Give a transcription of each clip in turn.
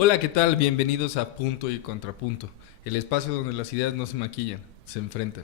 Hola, ¿qué tal? Bienvenidos a Punto y Contrapunto, el espacio donde las ideas no se maquillan, se enfrentan.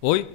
Hoy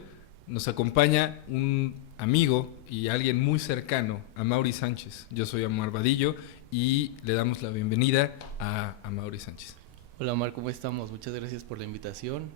nos acompaña un amigo y alguien muy cercano, a Mauri Sánchez. Yo soy Amar Vadillo y le damos la bienvenida a Mauri Sánchez. Hola Omar, ¿cómo estamos? Muchas gracias por la invitación.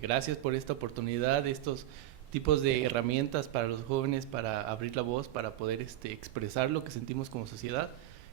Gracias por esta oportunidad, estos tipos de herramientas para los jóvenes para abrir la voz, para poder expresar lo que sentimos como sociedad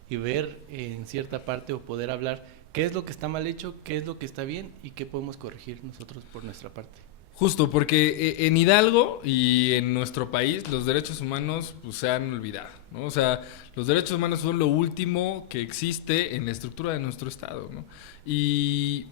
y ver en cierta parte o poder hablar qué es lo que está mal hecho, qué es lo que está bien y qué podemos corregir nosotros por nuestra parte. Justo, porque en Hidalgo y en nuestro país los derechos humanos pues, se han olvidado, ¿no? O sea, los derechos humanos son lo último que existe en la estructura de nuestro Estado, ¿no? Y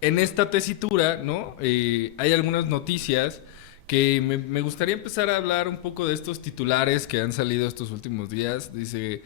en esta tesitura, ¿no? Hay algunas noticias que me gustaría empezar a hablar un poco de estos titulares que han salido estos últimos días. Dice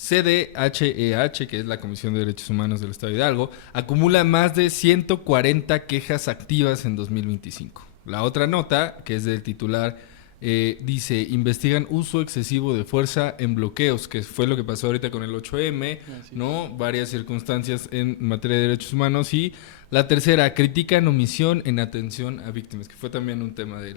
CDHEH, que es la Comisión de Derechos Humanos del Estado de Hidalgo, acumula más de 140 quejas activas en 2025. La otra nota, que es del titular, dice, investigan uso excesivo de fuerza en bloqueos, que fue lo que pasó ahorita con el 8M, Así es. ¿no? Varias circunstancias en materia de derechos humanos. Y la tercera, critican omisión en atención a víctimas, que fue también un tema de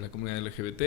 la comunidad LGBT.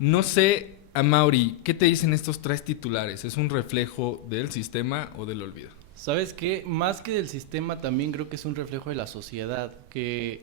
No sé, Amaury, ¿qué te dicen estos tres titulares? ¿Es un reflejo del sistema o del olvido? ¿Sabes qué? Más que del sistema también creo que es un reflejo de la sociedad, que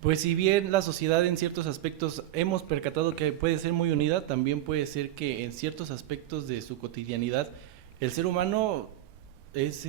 pues si bien la sociedad en ciertos aspectos hemos percatado que puede ser muy unida, también puede ser que en ciertos aspectos de su cotidianidad el ser humano es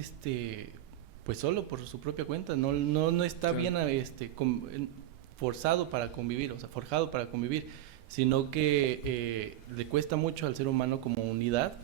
pues solo por su propia cuenta, no está Claro. bien forzado para convivir, o sea, forjado para convivir, sino que le cuesta mucho al ser humano como unidad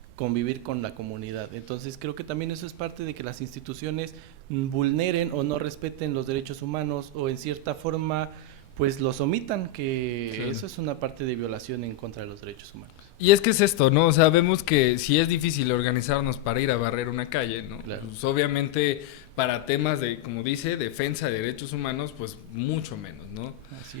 convivir con la comunidad. Entonces creo que también eso es parte de que las instituciones vulneren o no respeten los derechos humanos o en cierta forma pues los omitan, que Claro. eso es una parte de violación en contra de los derechos humanos. Y es que es esto, ¿no? O sea, vemos que si es difícil organizarnos para ir a barrer una calle, ¿no? Claro. Pues obviamente para temas de, como dice, defensa de derechos humanos, pues mucho menos, ¿no? Así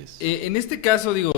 es. En este caso, digo,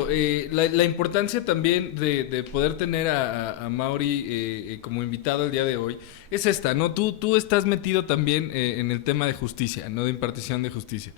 la importancia también de poder tener a Mauri como invitado el día de hoy es esta, ¿no? Tú estás metido también en el tema de justicia, ¿no? De impartición de justicia.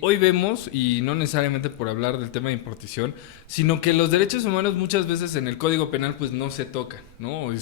Hoy vemos, y no necesariamente por hablar del tema de impartición, sino que los derechos humanos muchas veces en el Código Penal pues no se tocan, ¿no?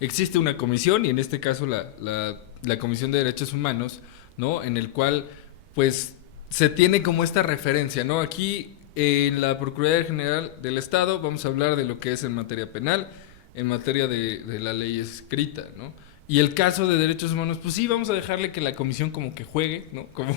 Existe una comisión, y en este caso la Comisión de Derechos Humanos, ¿no? En el cual pues se tiene como esta referencia, ¿no? Aquí en la Procuraduría General del Estado vamos a hablar de lo que es en materia penal, en materia de la ley escrita, ¿no? Y el caso de derechos humanos, pues sí, vamos a dejarle que la comisión como que juegue, ¿no? Como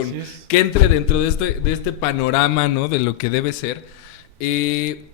Así es. que entre dentro de este panorama, ¿no? De lo que debe ser.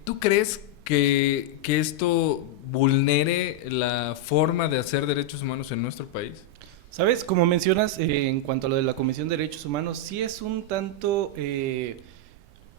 ¿Tú crees que esto vulnere la forma de hacer derechos humanos en nuestro país? Sabes, como mencionas, en cuanto a lo de la Comisión de Derechos Humanos, sí es un tanto,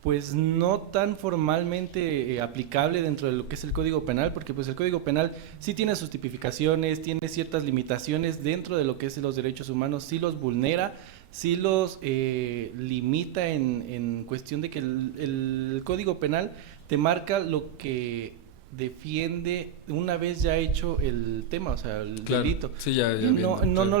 pues no tan formalmente aplicable dentro de lo que es el Código Penal, porque pues el Código Penal sí tiene sus tipificaciones, tiene ciertas limitaciones dentro de lo que es los derechos humanos, sí los vulnera, sí los limita en cuestión de que el Código Penal te marca lo que defiende una vez ya hecho el tema, o sea, el Claro, delito. sí, ya Y viendo, claro. no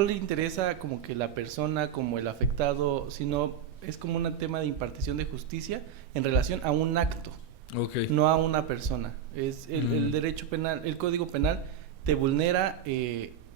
le interesa como que la persona, como el afectado, sino es como un tema de impartición de justicia en relación a un acto, Ok. no a una persona. Es el Mm. derecho penal, el código penal te vulnera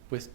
pues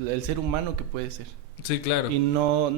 el ser humano que puede ser. Sí, claro. Y no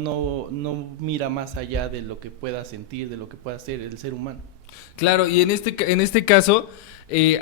mira más allá de lo que pueda sentir, de lo que pueda ser el ser humano. Claro, y en este caso,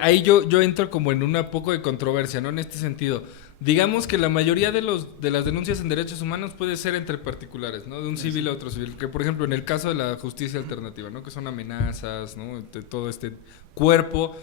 ahí yo entro como en una poco de controversia, ¿no? En este sentido, digamos que la mayoría de las denuncias en derechos humanos puede ser entre particulares, ¿no? De un Así civil a es. otro civil, que por ejemplo en el caso de la justicia alternativa, ¿no? Que son amenazas, ¿no? De todo este cuerpo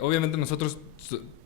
obviamente nosotros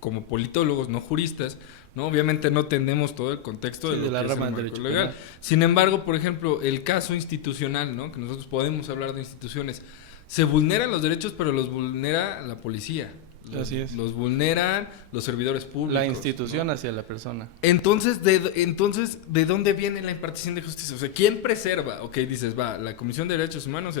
como politólogos, no juristas, ¿no? Obviamente no tenemos todo el contexto Sí, de de lo la que es el rama del marco derecho legal. penal. Sin embargo, por ejemplo, el caso institucional, ¿no? Que nosotros podemos hablar de instituciones, se vulneran los derechos, pero los vulnera la policía. Así es. Los vulneran los servidores públicos. La institución ¿no? hacia la persona. Entonces, ¿de dónde viene la impartición de justicia? O sea, ¿quién preserva? Ok, dices, va, la Comisión de Derechos Humanos y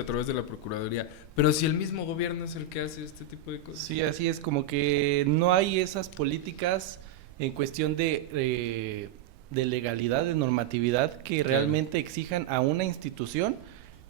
a través de la Procuraduría. Pero si el mismo gobierno es el que hace este tipo de cosas. Sí, así es, como que no hay esas políticas en cuestión de legalidad, de normatividad, que realmente exijan a una institución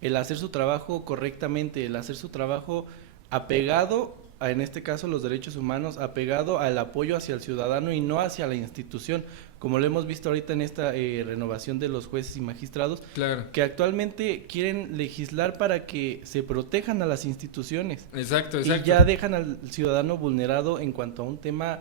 el hacer su trabajo correctamente, el hacer su trabajo apegado a, en este caso, los derechos humanos, apegado al apoyo hacia el ciudadano y no hacia la institución, como lo hemos visto ahorita en esta renovación de los jueces y magistrados, Claro. que actualmente quieren legislar para que se protejan a las instituciones. Exacto. Y ya dejan al ciudadano vulnerado en cuanto a un tema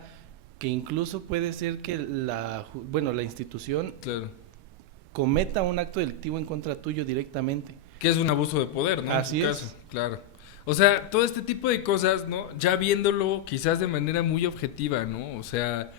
que incluso puede ser que la institución Claro. cometa un acto delictivo en contra tuyo directamente. Que es un abuso de poder, ¿no? Así en es. su caso, claro. O sea, todo este tipo de cosas, ¿no? Ya viéndolo quizás de manera muy objetiva, ¿no? O sea,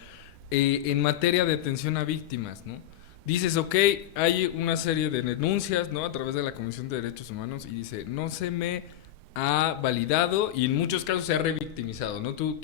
en materia de atención a víctimas, ¿no? Dices, ok, hay una serie de denuncias, ¿no? A través de la Comisión de Derechos Humanos y dice, no se me ha validado y en muchos casos se ha revictimizado, ¿no? Tú,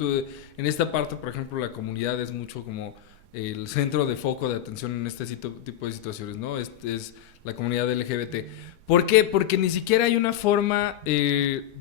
en esta parte, por ejemplo, la comunidad es mucho como el centro de foco de atención en este tipo de situaciones, ¿no? Es la comunidad LGBT. ¿Por qué? Porque ni siquiera hay una forma,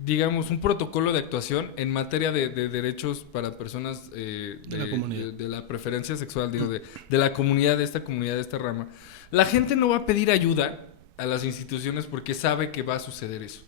digamos, un protocolo de actuación en materia de derechos para personas de la comunidad. de la preferencia sexual, digo, de la comunidad, de esta rama. La gente no va a pedir ayuda a las instituciones porque sabe que va a suceder eso.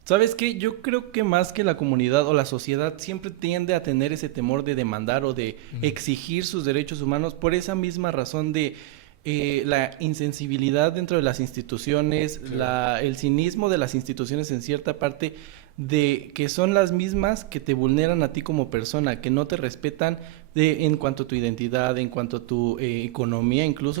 ¿Sabes qué? Yo creo que más que la comunidad o la sociedad siempre tiende a tener ese temor de demandar o de exigir sus derechos humanos por esa misma razón de la insensibilidad dentro de las instituciones, Claro. el cinismo de las instituciones en cierta parte, de que son las mismas que te vulneran a ti como persona, que no te respetan en cuanto a tu identidad, en cuanto a tu economía incluso,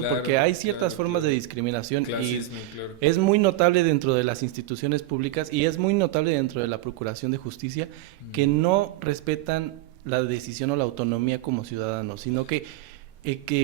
Claro, porque hay ciertas claro, formas claro. de discriminación Clasismo, claro. es muy notable dentro de las instituciones públicas y es muy notable dentro de la Procuración de Justicia que no respetan la decisión o la autonomía como ciudadanos, sino que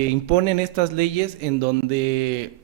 imponen estas leyes en donde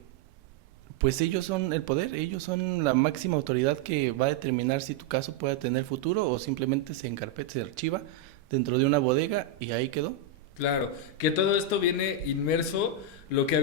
pues ellos son el poder, ellos son la máxima autoridad que va a determinar si tu caso puede tener futuro o simplemente se encarpeta, se archiva dentro de una bodega y ahí quedó. Claro, que todo esto viene inmerso, lo que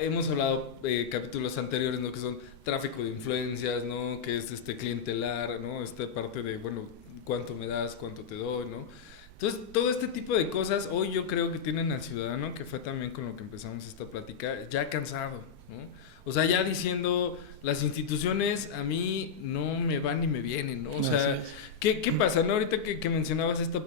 hemos hablado capítulos anteriores, ¿no? Que son tráfico de influencias, ¿no? Que es clientelar, ¿no? Esta parte de, bueno, cuánto me das, cuánto te doy, ¿no? Entonces, todo este tipo de cosas hoy yo creo que tienen al ciudadano, que fue también con lo que empezamos esta plática, ya cansado, ¿no? O sea, ya diciendo, las instituciones a mí no me van ni me vienen, ¿no? O sea, ¿qué pasa, no? Ahorita que mencionabas esta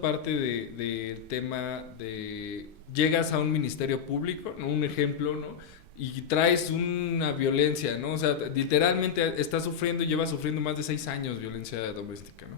parte del tema de llegas a un ministerio público, ¿no? Un ejemplo, ¿no? Y traes una violencia, ¿no? O sea, literalmente estás sufriendo, llevas sufriendo más de 6 años violencia doméstica, ¿no?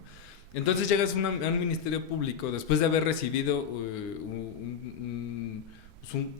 Entonces llegas a un ministerio público después de haber recibido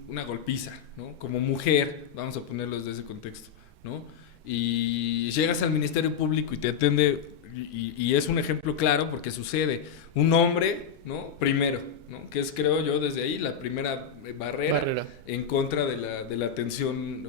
una golpiza, ¿no? Como mujer, vamos a ponerlo desde ese contexto, ¿no? Y llegas al Ministerio Público y te atiende, y es un ejemplo claro porque sucede, un hombre, ¿no? Primero, ¿no? Que es, creo yo, desde ahí la primera barrera. En contra de la atención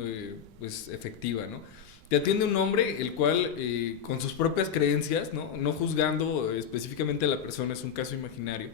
pues efectiva, ¿no? Te atiende un hombre el cual con sus propias creencias, ¿no? No juzgando específicamente a la persona, es un caso imaginario,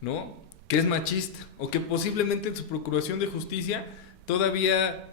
¿no? Que es machista o que posiblemente en su procuración de justicia todavía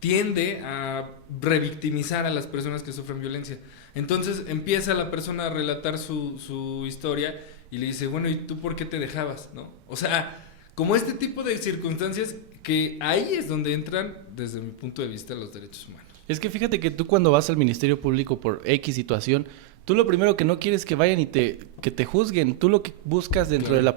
tiende a revictimizar a las personas que sufren violencia. Entonces empieza la persona a relatar su historia y le dice, bueno, ¿y tú por qué te dejabas? ¿No? O sea, como este tipo de circunstancias que ahí es donde entran, desde mi punto de vista, los derechos humanos. Es que fíjate que tú cuando vas al Ministerio Público por X situación, tú lo primero que no quieres que vayan y que te juzguen. Tú lo que buscas dentro de la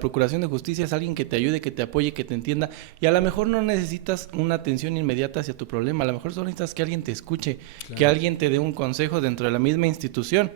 Procuración de Justicia es alguien que te ayude, que te apoye, que te entienda. Y a lo mejor no necesitas una atención inmediata hacia tu problema. A lo mejor solo necesitas que alguien te escuche, que alguien te dé un consejo dentro de la misma institución.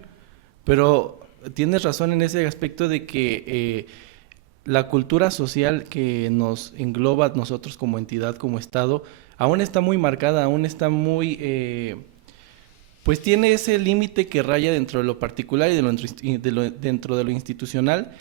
Pero tienes razón en ese aspecto de que la cultura social que nos engloba a nosotros como entidad, como Estado, aún está muy marcada, aún está muy... pues tiene ese límite que raya dentro de lo particular y dentro de lo institucional,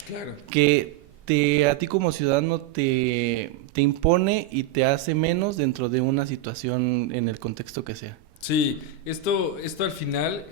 que a ti como ciudadano te impone y te hace menos dentro de una situación en el contexto que sea. Sí, esto al final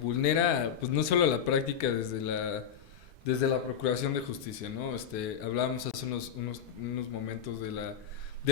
vulnera pues no solo la práctica desde la Procuración de Justicia, ¿no? Hablábamos hace unos momentos de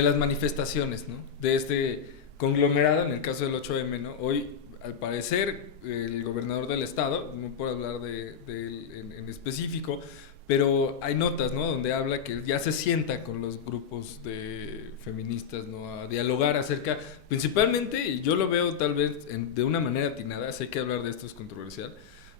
las manifestaciones, ¿no? De este conglomerado, en el caso del 8M, ¿no? Hoy, al parecer, el gobernador del estado, no puedo hablar de él en específico, pero hay notas, ¿no? Donde habla que ya se sienta con los grupos de feministas, ¿no? A dialogar acerca, principalmente, y yo lo veo tal vez de una manera atinada, sé que hablar de esto es controversial,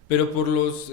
pero por los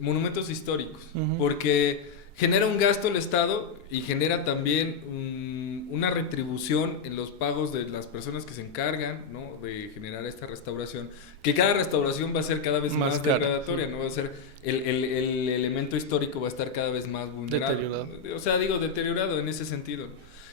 monumentos históricos, Ujú. porque genera un gasto el Estado y genera también una retribución en los pagos de las personas que se encargan, ¿no? De generar esta restauración, que cada restauración va a ser cada vez Más más cara, degradatoria, sí. ¿no? Va a ser el elemento histórico va a estar cada vez más vulnerado. Deteriorado. O sea, digo, deteriorado en ese sentido.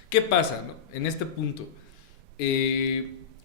¿Qué pasa, no? En este punto.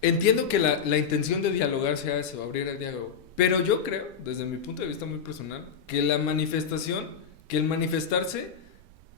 Entiendo que la intención de dialogar sea eso, abrir el diálogo. Pero yo creo, desde mi punto de vista muy personal, que la manifestación, que el manifestarse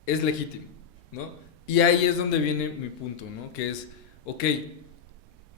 es legítimo, ¿no? Y ahí es donde viene mi punto, ¿no? Que es, ok,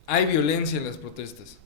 hay violencia en las protestas.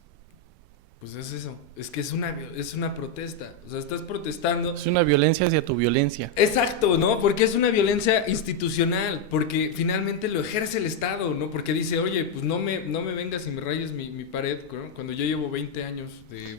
Pues es eso, es que es una protesta, o sea, estás protestando. Es una violencia hacia tu violencia. Exacto, ¿no? Porque es una violencia institucional, porque finalmente lo ejerce el Estado, ¿no? Porque dice, oye, pues no me vengas y me rayes mi pared, ¿no? Cuando yo llevo 20 años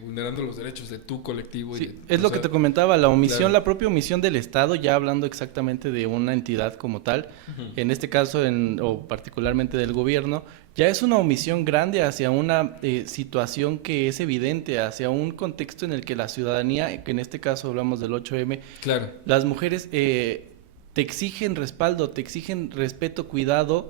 vulnerando los derechos de tu colectivo. Sí, es lo que te comentaba, claro. la propia omisión del Estado, ya hablando exactamente de una entidad como tal, en este caso, o particularmente del gobierno, ya es una omisión grande hacia una situación que es evidente, hacia un contexto en el que la ciudadanía, que en este caso hablamos del 8M, Claro. las mujeres te exigen respaldo, te exigen respeto, cuidado,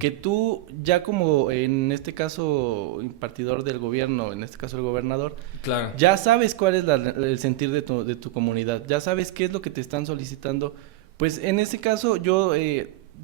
que tú ya como en este caso impartidor del gobierno, en este caso el gobernador, Claro. ya sabes cuál es el sentir de tu comunidad, ya sabes qué es lo que te están solicitando. Pues en ese caso yo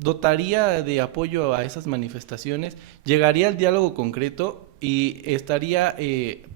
dotaría de apoyo a esas manifestaciones, llegaría al diálogo concreto y estaría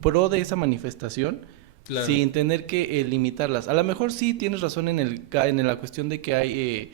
pro de esa manifestación Claro. sin tener que limitarlas. A lo mejor sí tienes razón en la cuestión de que hay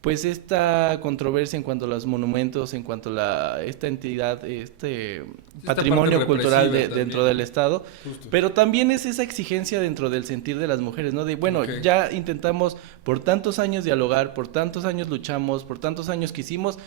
pues esta controversia en cuanto a los monumentos, en cuanto a esta entidad, este Esta patrimonio parte cultural represiva dentro también. del Estado, Justo. pero también es esa exigencia dentro del sentir de las mujeres, ¿no? De, bueno, Ok. ya intentamos por tantos años dialogar, por tantos años luchamos, por tantos años quisimos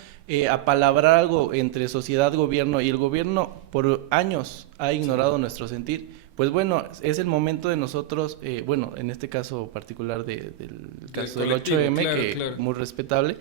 apalabrar algo entre sociedad, gobierno, y el gobierno por años ha ignorado nuestro sentir. Pues bueno, es el momento de nosotros, bueno, en este caso particular del caso del colectivo, 8M, claro, que claro. muy respetable,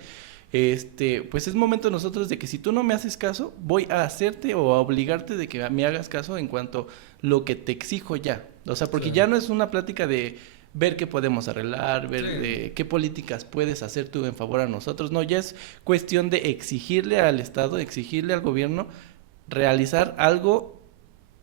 pues es momento de nosotros de que si tú no me haces caso, voy a hacerte o a obligarte de que me hagas caso en cuanto lo que te exijo ya. O sea, porque Sí. ya no es una plática de ver qué podemos arreglar, ver Sí. de qué políticas puedes hacer tú en favor a nosotros. No, ya es cuestión de exigirle al Estado, exigirle al gobierno realizar algo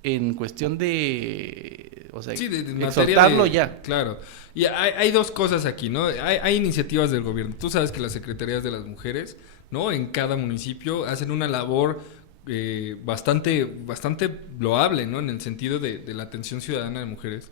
en cuestión de, o sea, Sí, de materia exhortarlo de... ya. Claro. Y hay dos cosas aquí, ¿no? Hay iniciativas del gobierno. Tú sabes que las secretarías de las mujeres, ¿no? En cada municipio hacen una labor bastante loable, ¿no? En el sentido de la atención ciudadana de mujeres.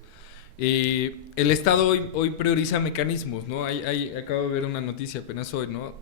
El Estado hoy prioriza mecanismos, ¿no? Acabo de ver una noticia apenas hoy, ¿no?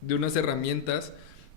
De unas herramientas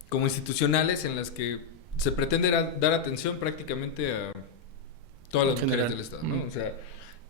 como institucionales en las que se pretende dar atención prácticamente a todas las En mujeres general. del Estado, ¿no? O sea,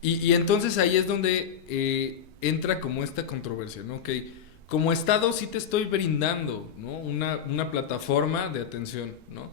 y entonces ahí es donde entra como esta controversia, ¿no? Que como Estado sí te estoy brindando, ¿no? Una plataforma de atención, ¿no?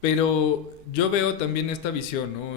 Pero yo veo también esta visión, ¿no?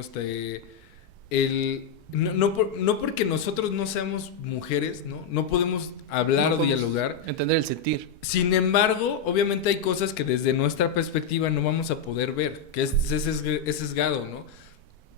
No porque nosotros no seamos mujeres, ¿no? No podemos hablar No o podemos dialogar. entender el sentir. Sin embargo, obviamente hay cosas que desde nuestra perspectiva no vamos a poder ver, que es sesgado, ¿no?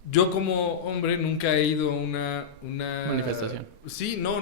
Yo como hombre nunca he ido a una Manifestación. Sí, no,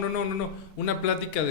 una plática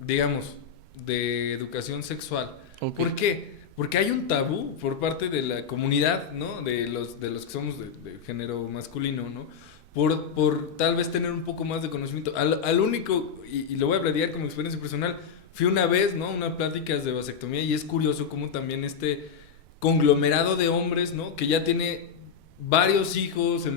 digamos, de educación sexual. Ok. ¿Por qué? Porque hay un tabú por parte de la comunidad, ¿no? De los que somos de género masculino, ¿no? Por tal vez tener un poco más de conocimiento. Al único, y lo voy a platicar como experiencia personal, fui una vez, ¿no? Una plática de vasectomía y es curioso cómo también este conglomerado de hombres, ¿no? Que ya tiene varios hijos en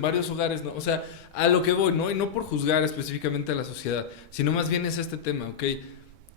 varios hogares, ¿no? O sea, a lo que voy, ¿no? Y no por juzgar específicamente a la sociedad, sino más bien es este tema, ¿ok?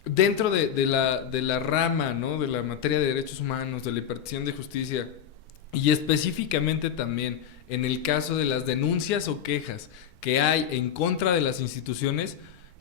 Dentro de la rama, ¿no? De la materia de derechos humanos, de la impartición de justicia, y específicamente también en el caso de las denuncias o quejas que hay en contra de las instituciones,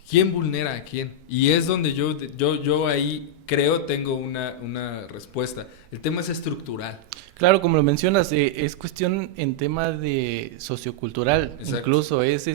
¿quién vulnera a quién? Y es donde yo ahí creo tengo una respuesta. El tema es estructural. Claro, como lo mencionas, es cuestión en tema de sociocultural, Exacto. incluso es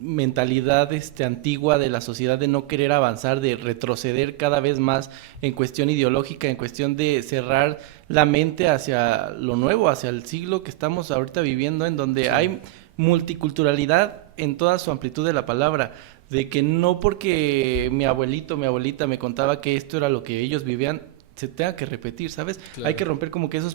mentalidad antigua de la sociedad de no querer avanzar, de retroceder cada vez más en cuestión ideológica, en cuestión de cerrar la mente hacia lo nuevo, hacia el siglo que estamos ahorita viviendo, en donde Sí. hay multiculturalidad en toda su amplitud de la palabra, de que no porque mi abuelito, mi abuelita me contaba que esto era lo que ellos vivían, se tenga que repetir, ¿sabes? Claro. Hay que romper como que esos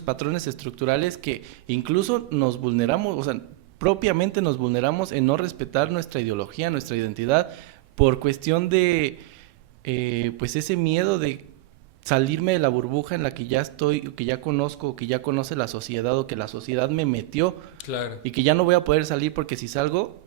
patrones estructurales que incluso nos vulneramos, o sea, propiamente nos vulneramos en no respetar nuestra ideología, nuestra identidad, por cuestión de, pues ese miedo de salirme de la burbuja en la que ya estoy, que ya conozco, que ya conoce la sociedad o que la sociedad me metió Claro. y que ya no voy a poder salir porque si salgo,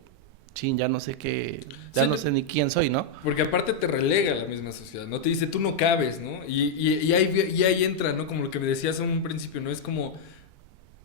chin, ya no sé qué, ya Sí, no sé ni quién soy, ¿no? porque aparte te relega la misma sociedad, ¿no? Te dice, tú no cabes, ¿no? Y ahí entra, ¿no? Como lo que me decías en un principio, ¿no? Es como,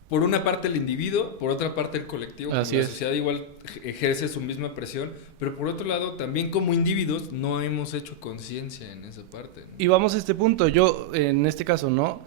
por una parte el individuo, por otra parte el colectivo, como Así la es. sociedad igual ejerce su misma presión, pero por otro lado, también como individuos no hemos hecho conciencia en esa parte, ¿no? Y vamos a este punto, yo en este caso, ¿no?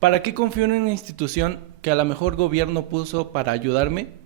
¿Para qué confío en una institución que a lo mejor gobierno puso para ayudarme?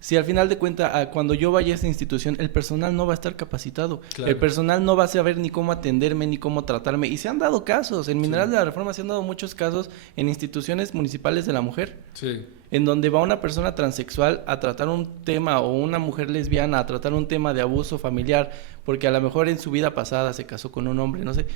Si al final de cuentas, cuando yo vaya a esa institución, el personal no va a estar capacitado. Claro. El personal no va a saber ni cómo atenderme, ni cómo tratarme. Y se han dado casos, en Mineral Sí. de la Reforma se han dado muchos casos en instituciones municipales de la mujer, Sí, en donde va una persona transexual a tratar un tema, o una mujer lesbiana a tratar un tema de abuso familiar, porque a lo mejor en su vida pasada se casó con un hombre, no sé.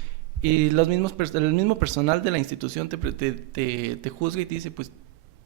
Y el mismo personal de la institución te juzga y te dice, pues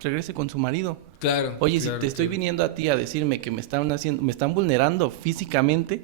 regrese con su marido. claro. Oye, claro, si te estoy claro. viniendo a ti a decirme que me están vulnerando físicamente,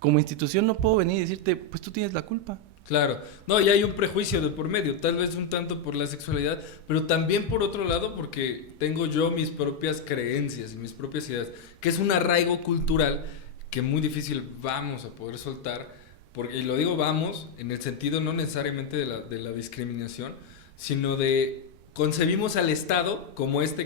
como institución no puedo venir y decirte, pues tú tienes la culpa. Claro, no, y hay un prejuicio de por medio, tal vez un tanto por la sexualidad, pero también por otro lado porque tengo yo mis propias creencias y mis propias ideas, que es un arraigo cultural que muy difícil vamos a poder soltar, porque, y lo digo vamos, en el sentido no necesariamente de la discriminación, sino de concebimos al Estado como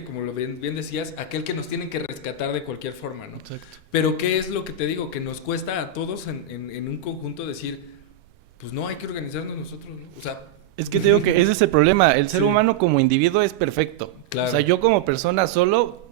como lo bien decías, aquel que nos tiene que rescatar de cualquier forma, ¿no? Exacto. Pero ¿qué es lo que te digo? Que nos cuesta a todos en un conjunto decir, pues no, hay que organizarnos nosotros, ¿no? O sea, Es que te digo que ese es el problema. El ser Sí. humano como individuo es perfecto. Claro. O sea, yo como persona solo,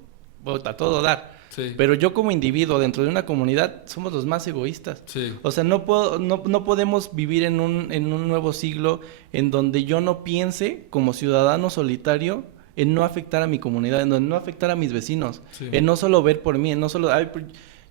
a todo dar. sí, Pero yo como individuo dentro de una comunidad somos los más egoístas. sí, O sea, no podemos vivir en un nuevo siglo en donde yo no piense como ciudadano solitario en no afectar a mi comunidad, en no afectar a mis vecinos, sí, en no solo ver por mí, en no solo, "Ay, pues,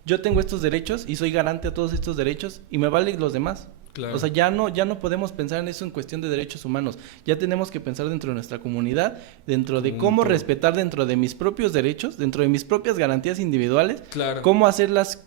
yo tengo estos derechos y soy garante a todos estos derechos y me valen los demás". claro. O sea, ya no podemos pensar en eso en cuestión de derechos humanos. Ya tenemos que pensar dentro de nuestra comunidad, dentro de Como un cómo todo. respetar dentro de mis propios derechos, dentro de mis propias garantías individuales, Claro. cómo hacerlas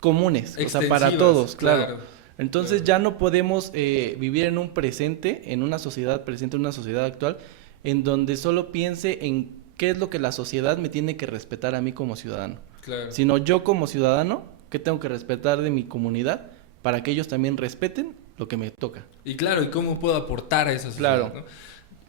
comunes, o sea, para Extensivas, todos, claro. Entonces claro. ya no podemos vivir en un presente, en una sociedad presente, en una sociedad actual, en donde solo piense en qué es lo que la sociedad me tiene que respetar a mí como ciudadano, Claro. sino yo como ciudadano, ¿qué tengo que respetar de mi comunidad para que ellos también respeten lo que me toca? Y claro, ¿y cómo puedo aportar a esa sociedad? Claro. ¿No?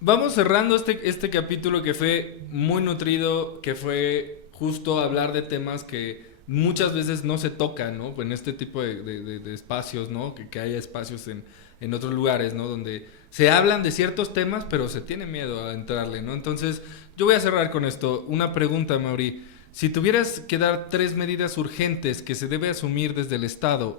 Vamos cerrando este capítulo que fue muy nutrido, que fue justo hablar de temas que muchas veces no se tocan, ¿no? En este tipo de espacios, ¿no? Que haya espacios en otros lugares, ¿no? Donde se hablan de ciertos temas, pero se tiene miedo a entrarle, ¿no? Entonces, yo voy a cerrar con esto. Una pregunta, Mauri. Si tuvieras que dar 3 medidas urgentes que se debe asumir desde el Estado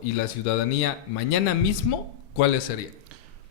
y la ciudadanía mañana mismo, ¿cuáles serían?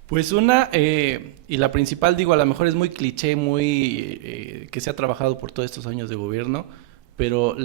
Pues una, y la principal, digo, a lo mejor es muy cliché, muy que se ha trabajado por todos estos años de gobierno, pero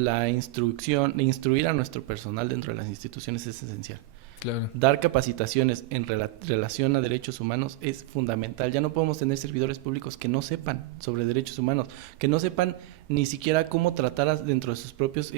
instruir a nuestro personal dentro de las instituciones es esencial. Claro. Dar capacitaciones en relación a derechos humanos es fundamental. Ya no podemos tener servidores públicos que no sepan sobre derechos humanos, que no sepan ni siquiera cómo tratar dentro de sus propios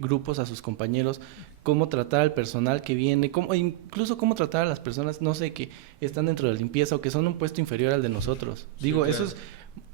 grupos a sus compañeros, cómo tratar al personal que viene, incluso cómo tratar a las personas, no sé, que están dentro de la limpieza o que son un puesto inferior al de nosotros. Sí, Digo, claro. eso es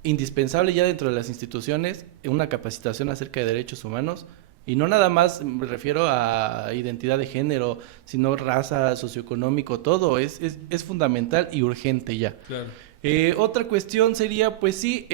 indispensable ya dentro de las instituciones, una capacitación acerca de derechos humanos. Y no nada más me refiero a identidad de género, sino raza, socioeconómico, todo. Es fundamental y urgente ya. Claro. Otra cuestión sería, pues sí,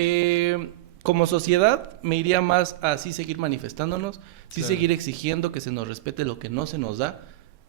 como sociedad me iría más a sí seguir manifestándonos, sí Claro. seguir exigiendo que se nos respete lo que no se nos da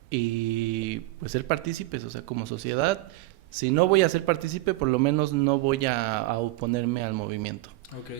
y pues ser partícipes, o sea, como sociedad, si no voy a ser partícipe, por lo menos no voy a oponerme al movimiento. Ok.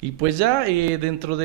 Y pues ya dentro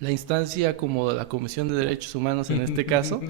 la instancia como la Comisión de Derechos Humanos en este caso,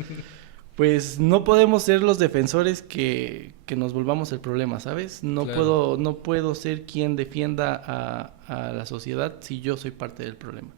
pues no podemos ser los defensores que nos volvamos el problema, ¿sabes? Claro. No puedo ser quien defienda a la sociedad si yo soy parte del problema.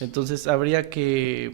Entonces habría que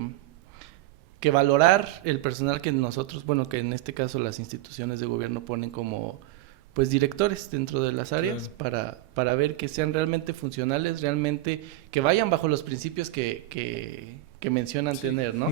valorar el personal que nosotros, bueno, que en este caso las instituciones de gobierno ponen como pues directores dentro de las áreas para ver que sean realmente funcionales, realmente que vayan bajo los principios que mencionan Sí. tener, ¿no?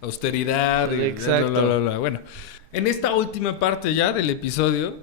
Austeridad y bla, bla, Exacto. bla, bla. Bueno, en esta última parte ya del episodio,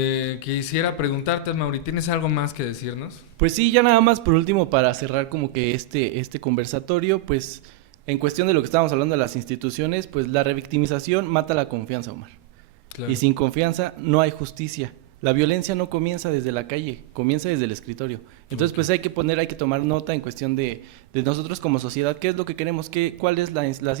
quisiera preguntarte, Mauri, ¿tienes algo más que decirnos? Pues sí, ya nada más por último para cerrar como que este conversatorio, pues en cuestión de lo que estábamos hablando de las instituciones, pues la revictimización mata la confianza, Omar. Y Claro. sin confianza no hay justicia. La violencia no comienza desde la calle, comienza desde el escritorio. Entonces, Ok. pues hay que tomar nota en cuestión de nosotros como sociedad, qué es lo que queremos, cuáles las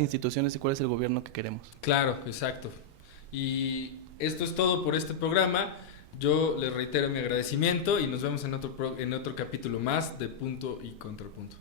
instituciones y cuál es el gobierno que queremos. Claro, exacto. Y esto es todo por este programa. Yo les reitero mi agradecimiento y nos vemos en otro capítulo más de Punto y Contrapunto.